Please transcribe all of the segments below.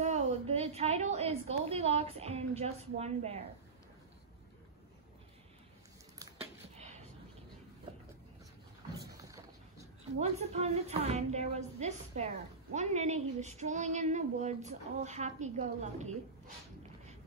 So, the title is Goldilocks and Just One Bear. Once upon a time, there was this bear. One minute he was strolling in the woods, all happy-go-lucky.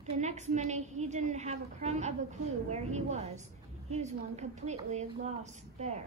The next minute he didn't have a crumb of a clue where he was. He was one completely lost bear.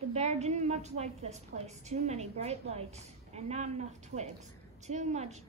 The bear didn't much like this place. Too many bright lights and not enough twigs. Too much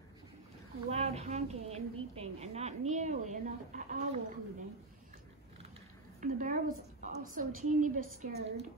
loud honking and beeping and not nearly enough owl hooting. The bear was also a teeny bit scared,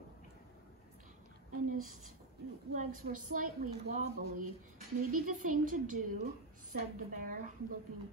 and his legs were slightly wobbly. Maybe the thing to do, said the bear, looking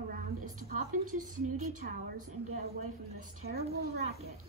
around, is to pop into Snooty Towers and get away from this terrible racket.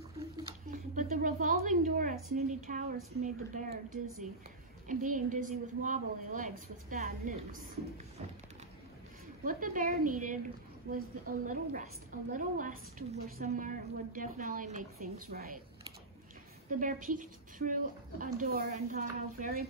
But the revolving door at Snooty Towers made the bear dizzy, and being dizzy with wobbly legs was bad news. What the bear needed was a little rest. A little rest where somewhere would definitely make things right. The bear peeked through a door and thought how very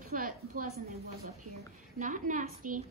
pleasant it was up here. Not nasty,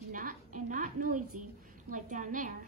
not noisy like down there,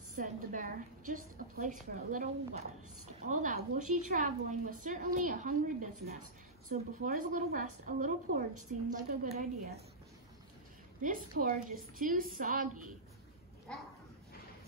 said the bear. Just a place for a little rest. All that whooshy traveling was certainly a hungry business. So before his little rest, a little porridge seemed like a good idea. This porridge is too soggy.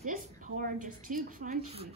This porridge is too crunchy.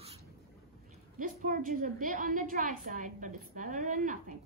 This porridge is a bit on the dry side, but it's better than nothing.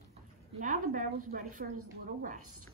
Now the bear was ready for his little rest.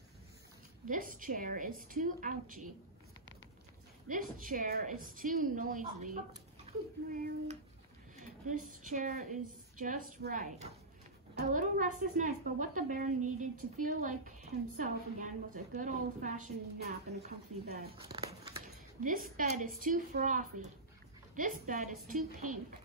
This chair is too ouchy. This chair is too noisy. This chair is just right. A little rest is nice, but what the bear needed to feel like himself again was a good old-fashioned nap in a comfy bed. This bed is too frothy. This bed is too pink.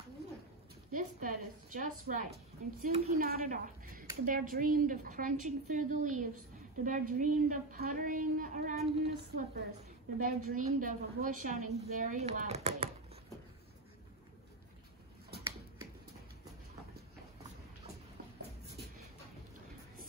This bed is just right. And soon he nodded off. The bear dreamed of crunching through the leaves. The bear dreamed of puttering around in his slippers. The bear dreamed of a voice shouting very loudly.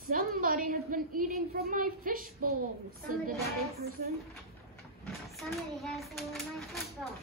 Somebody has been eating from my fishbowl, said the daddy person. Somebody has eaten my fishbowl,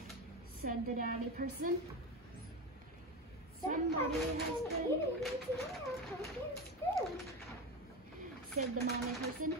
said the daddy person. Somebody has been eating food, said the mommy person.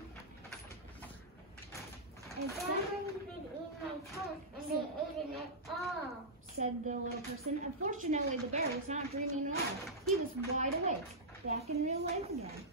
And somebody's been eating my toast and they ate it all, said the little person. Unfortunately, the bear was not dreaming at all. He was wide awake, back in real life again.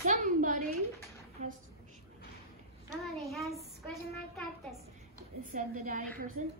Somebody has squished my cactus, said the daddy person.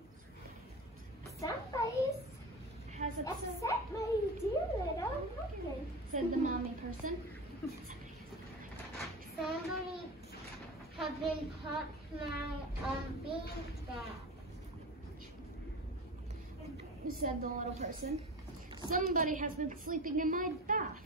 Somebody has upset my dear little pumpkin, said the mommy person. Somebody has been caught my bean bag, said the little person. Somebody has been sleeping in my bath.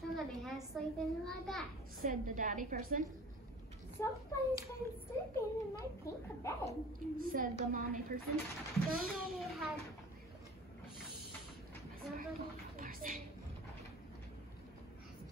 Somebody has slept in my bath, said the daddy person. Somebody's been sleeping in my pink bed, said the mommy person. Somebody has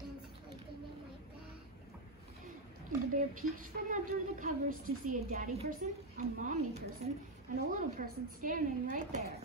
been sleeping in my bed. The bear peeked from under the covers to see a daddy person, a mommy person, and a little person standing right there.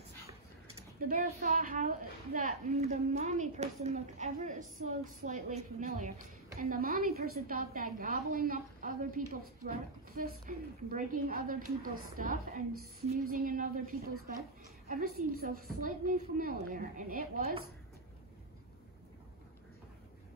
The bear thought that the mommy person looked ever so slightly familiar, and the mommy person thought that gobbling up other people's breakfast, breaking other people's stuff, and snoozing in other people's bed ever seemed so slightly familiar, and it was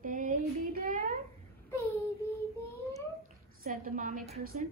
Baby Bear? Baby bear, said the mommy person.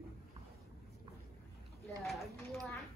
Goldilocks,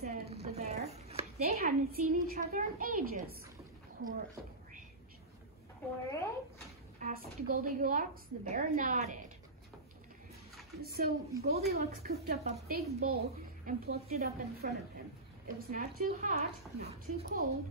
said the bear. They hadn't seen each other in ages. porridge, asked Goldilocks. The bear nodded. So Goldilocks cooked up a big bowl and plucked it up in front of him. It was not too hot, not too cold.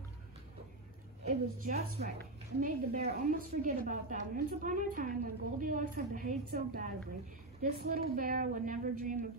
It was just right. It made the bear almost forget about that once upon a time when Goldilocks had behaved so badly. This little bear would never dream of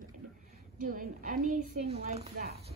doing anything like that.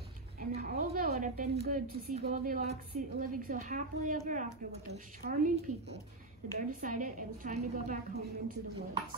And although it had been good to see Goldilocks living so happily ever after with those charming people, the bear decided it was time to go back home into the woods.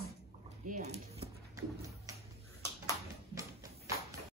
The end.